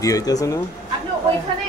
video হইতেছে না আপনি ওইখানে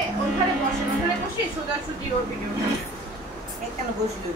বসেন ওখানে বসে সোজাসুজি ওর ভিডিও এখানে বসলে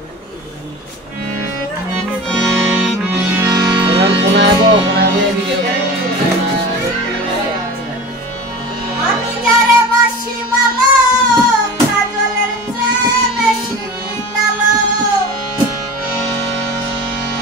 আমি যারে বাসি ভালো কাজলের চেয়ে বেশি কালো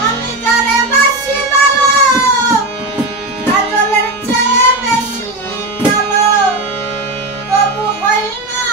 আমি যারে বাসি ভালো কাজলের চেয়ে বেশি কালো তবু হই না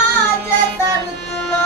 যে তার তুলনা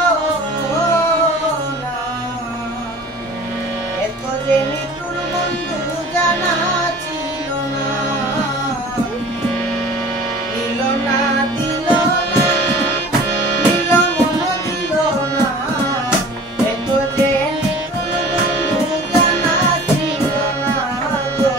এত যে নিতুর বন্ধু জানা ছিল না দিল না দিল না দিল মন দিল না এত যে নিতুর বন্ধু জানা ছিল না গো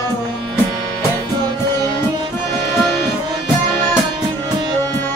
এত যে নিতুর বন্ধু জানা ছিল না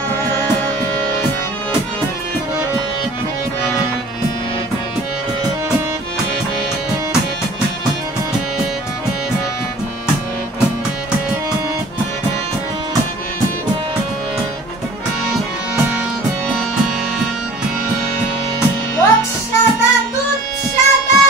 ওক সাদা দুধ সাদা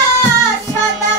সাদা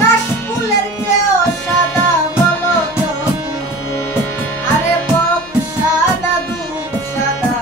কাশফুলের চেয়েও সাদা বলো তো আরে বক সাদা দুধ সাদা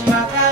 সাদা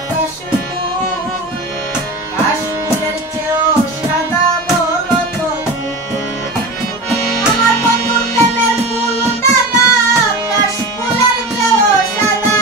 কাশফুলের চেয়েও সাদা বলো তো আমার বন্ধুর প্রেমের ফুল দাদা কাশফুলের চেয়েও সাদা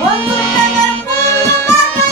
বন্ধুর প্রেমের ফুল দাদা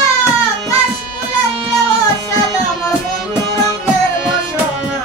কাশফুলের চেয়েও সাদা আমার বন্ধু রঙের বসনা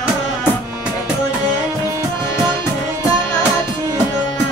এত যে নিতুর বন্ধু জানা ছিল না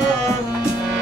গো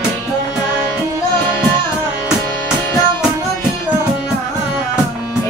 দিল না দিল না দিল মন দিল না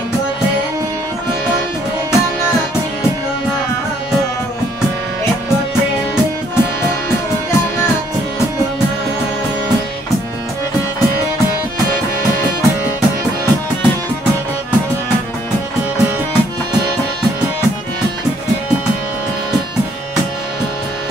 এত যে নিতুর বন্ধু জানা ছিল না গো এত যে নিতুর বন্ধু জানা ছিল না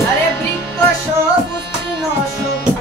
আরে বৃক্ষ সবুজ তৃণ সবুজ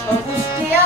সবুজ টিয়া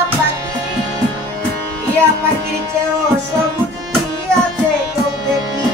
পাখির চেয়েও সবুজ কি আছে কেউ দেখি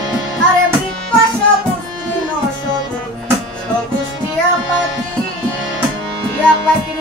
আরে বৃক্ষ সবুজ তৃণ সবুজ সবুজ টিয়া পাখির